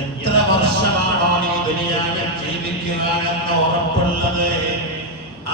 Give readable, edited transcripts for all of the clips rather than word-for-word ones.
എത്ര വർഷമാണോ ഈ ദുനിയാവിൽ ജീവിക്കുക എന്ന് ഉറപ്പുള്ളത്,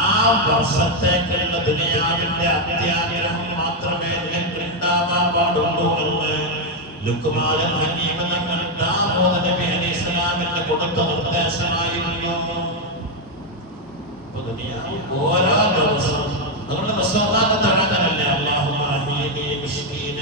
ആ വർഷത്തേക്കുള്ള ദുനിയാവിന്റെ അത്യാഗ്രഹം മാത്രമേ നിങ്ങൾക്ക് ഉണ്ടാവാൻ പാടുള്ളൂ എന്ന് ലുക്മാനുൽ ഹകീം തങ്ങൾ ദാവൂദ് നബി അലൈഹിസ്സലാമിന്റെ കൊടുത്ത നിർദ്ദേശമായിരുന്നു. ഓരോ ദിവസവും നമ്മുടെ റസൂലുള്ളാഹി തആലയല്ലേ അല്ലാഹുമ്മ അഹ്യിനി മിസ്കീന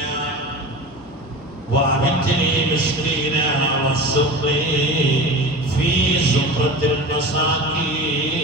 വഅമിത്നി മിസ്കീന വസ്സുഖി ഫീ സുഖ്റത്തിൽ മസാകീൻ.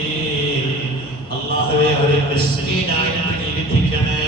അല്ലാഹുവേ ഒരു മിസ്കീനായിട്ട് ജീവിപ്പിക്കണേ.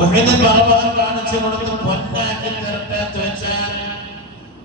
ഉഹദ് പർവ്വതം കാണിച്ചു കൊടുത്ത് പൊന്നാക്കി തരട്ടെ വെച്ചാൽ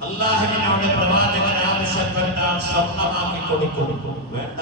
അല്ലാഹുവിനോട് പ്രവാചകൻ ആവശ്യപ്പെട്ടാൽ സ്വർണ്ണമാക്കി കൊടുക്കും. വേണ്ട,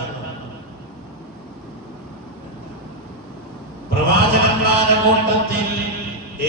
പ്രവാചകന്മാരുടെ കൂട്ടത്തിൽ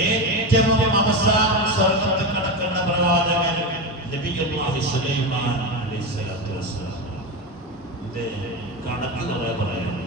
ഏറ്റവും അവസാനം സ്വർഗ്ഗത്തിൽ കിടക്കുന്ന പ്രവാചകൻ നബിയുല്ലാഹി സുലൈമാൻ അലൈഹിസ്സലാത്തു വസ്സലാം. ഇത് കണക്ക് കുറെ പറയുന്നു.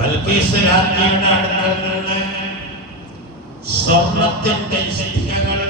ബൽക്കീസ് രാജ്ഞിയുടെ അടുക്കൽ നിന്ന് സ്വർണത്തിന്റെ ഇഷ്ടികകൾ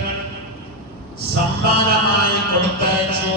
സമ്മാനമായി കൊടുത്തയച്ചു.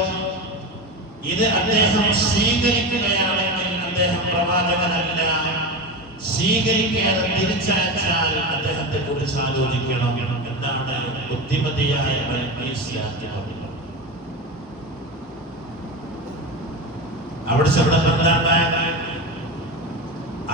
ഇത് അദ്ദേഹം സ്വീകരിക്കുകയാണെങ്കിൽ അദ്ദേഹം പ്രവാചകനല്ല, സ്വീകരിക്കാതെ തിരിച്ചയച്ചാൽ അദ്ദേഹത്തെ കുറിച്ച് ആലോചിക്കണം എന്നാണ് ബുദ്ധിമതിയായ ബൽക്കീസ് രാജ്ഞി പറഞ്ഞത്. അവിടെ ചെന്നപ്പോൾ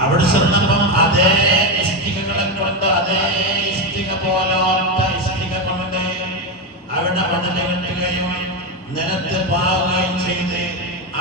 അവിടെ ചെന്നപ്പം അതേ ഇഷ്ടികകളെ കൊണ്ട്, അതേ ഇഷ്ടിക പോലത്തെ ഇഷ്ടിക കൊണ്ട് അവിടെ മണല് കെട്ടുകയും നിലത്ത് പാവുകയും ചെയ്ത്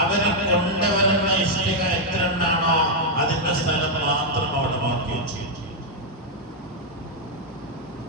അവര് കൊണ്ടുവരുന്ന ഇഷ്ടിക എത്ര എണ്ണാണോ അതിന്റെ സ്ഥലം മാത്രം അവിടെ മാറ്റി വെച്ചു.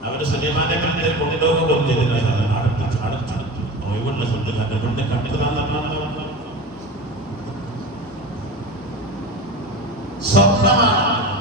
അവര് സുലൈമാനെ കൊണ്ടുപോകുമ്പോൾ അടച്ചെടുത്തു. ഒഴിവുള്ള സ്വന്തം കൊണ്ട് കണ്ടു സ്വപ്നമാണ്.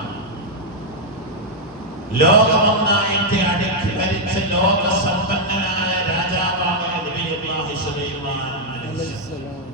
ലോകമൊന്നായിട്ട് അടുക്കി ഭരിച്ച ലോകസമ്പന്നനായ രാജാവാണ് നബിയുല്ലാഹി സുലൈമാൻ അലൈഹിസ്സലാം.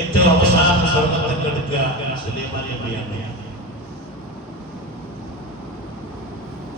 ഏറ്റവും അവസാനം സ്വർഗ്ഗത്തിൽ കിടക്കുക സുലൈമാൻ നബിയാണ്.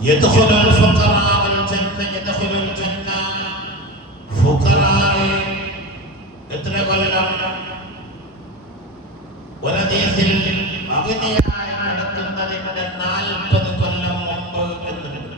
യദ്ഖുലുൽ ഫുഖറാഉൽ ജന്ന, യദ്ഖുലുൽ ജന്ന. ഫുഖറാ എത്ര കൊല്ലം ഒരദീസിൽ അഗ്നിയായ നടക്കുന്നതിന്റെ 40 കൊല്ലം മുമ്പ് എന്നുണ്ട്.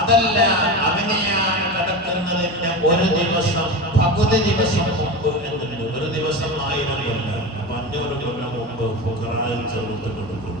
അതല്ല, അഗ്നിയായ നടക്കുന്നതിന്റെ ഒരു ദിവസം പകുതി ദിവസം മുമ്പ് എന്നുണ്ട്. ഒരു ദിവസം 1000 കൊല്ലം, അപ്പൊ 500 കൊല്ലം മുമ്പ് ഫുഖറായിൽ ചെറുത്ത് കൊടുക്കും.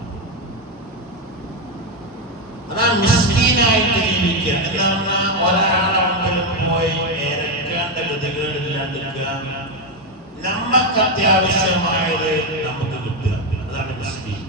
അതാ മിസ്കീനായിട്ട് ജീവിക്കുക. എന്താ ഒരാളെ മുമ്പിൽ പോയി ഇരക്കേണ്ട ഗതികേടില്ലാണ്ടിരിക്കുക, നമുക്ക് അത്യാവശ്യമായത് നമുക്ക് കിട്ടുക. അതാണ് മിസ്കീൻ.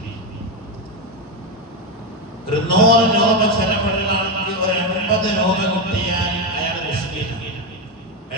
100 രൂപ ചെലവുള്ളാണെങ്കിൽ ഒരു 80 രൂപ കിട്ടിയാൽ അയാൾ മിസ്കീനാണ്.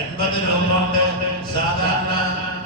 80 രൂപ കൊണ്ട് സാധാരണ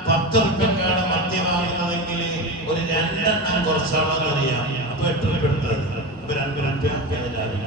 10 രൂപക്കാണ് മദ്യം വാങ്ങുന്നതെങ്കിൽ ഒരു 2 എണ്ണം കുറച്ചാണെന്ന് അറിയാം. അപ്പൊ 8 രൂപ എടുത്തത്, അപ്പൊ 2 രൂപ.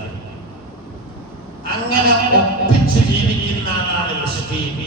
അങ്ങനെ ഒപ്പിച്ച് ജീവിക്കുന്ന ആളാണ് മിസ്കീൻ.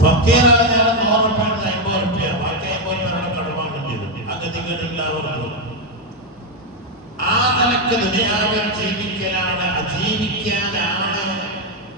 ഫക്കീറായ 100 രൂപ 50 രൂപ, ബാക്കി 50 രൂപ കടമാക്കേണ്ടത് അഗതികളില്ലാവർക്കും. ആ നിലക്ക് ദുനിയാവിൽ ജീവിക്കലാണ്, ജീവിക്കാനാണ്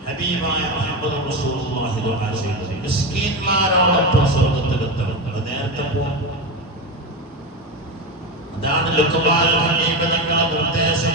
ഹബീബായ മുഹമ്മദ് റസൂലുള്ളാഹി ദുആ ചെയ്തത്. മിസ്കീന്മാരോടൊപ്പം സ്വർഗ്ഗത്തിലെത്തണം. അത് നേരത്തെ പോകും. അതാണ് ലുക്മാനുൽ ഹകീം തങ്ങളുടെ നിർദ്ദേശം.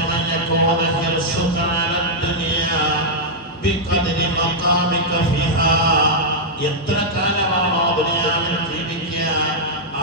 എത്ര കാലമാണോ ദുനിയാവിൽ ജീവിക്കുക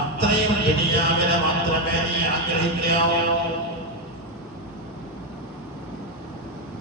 അത്രയും ദുനിയാവിനെ മാത്രമേ നീ ആഗ്രഹിക്കാവൂ.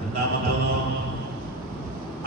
രണ്ടാമത്തതോ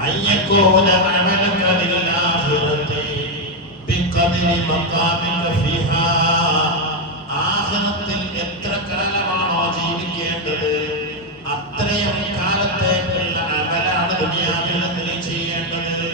അയ്യകൂന അമലക ലില്ലാഹിറതി ബിഖദ്രി മഖാമിക ഫിഹാ. ആഖിറത്തിൽ എത്ര കാലമാണോ ജീവിക്കേണ്ടത് അത്രയും കാലത്തേക്കുള്ള അമലാണ് ദുനിയാവിൽ നീ ചെയ്യേണ്ടത്.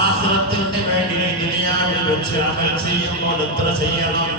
ആഖിറത്തിന്റെ വേണ്ടി ദുനിയാവിൽ വെച്ച് അമൽ ചെയ്യുമ്പോൾ എത്ര ചെയ്യണം?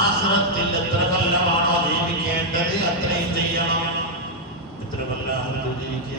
ആഖിറത്തിൽ എത്ര കൊല്ലമാണോ ജീവിക്കേണ്ടത് അത്രയും ചെയ്യണം. കൊല്ലം ജീവിക്കുക.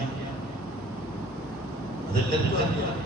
അതെല്ലാവർക്കും അറിയാം.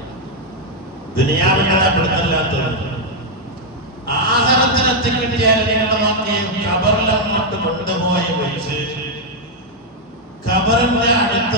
ദുനിയാവിനെ പെടുത്തല്ലാത്തത് ആഹാരത്തിനെത്തി കിട്ടിയാൽ നിങ്ങൾ നോക്കി ഖബറിൽ അങ്ങോട്ട് കൊണ്ടുപോയി വെച്ച് ഖബറിന്റെ അടുത്ത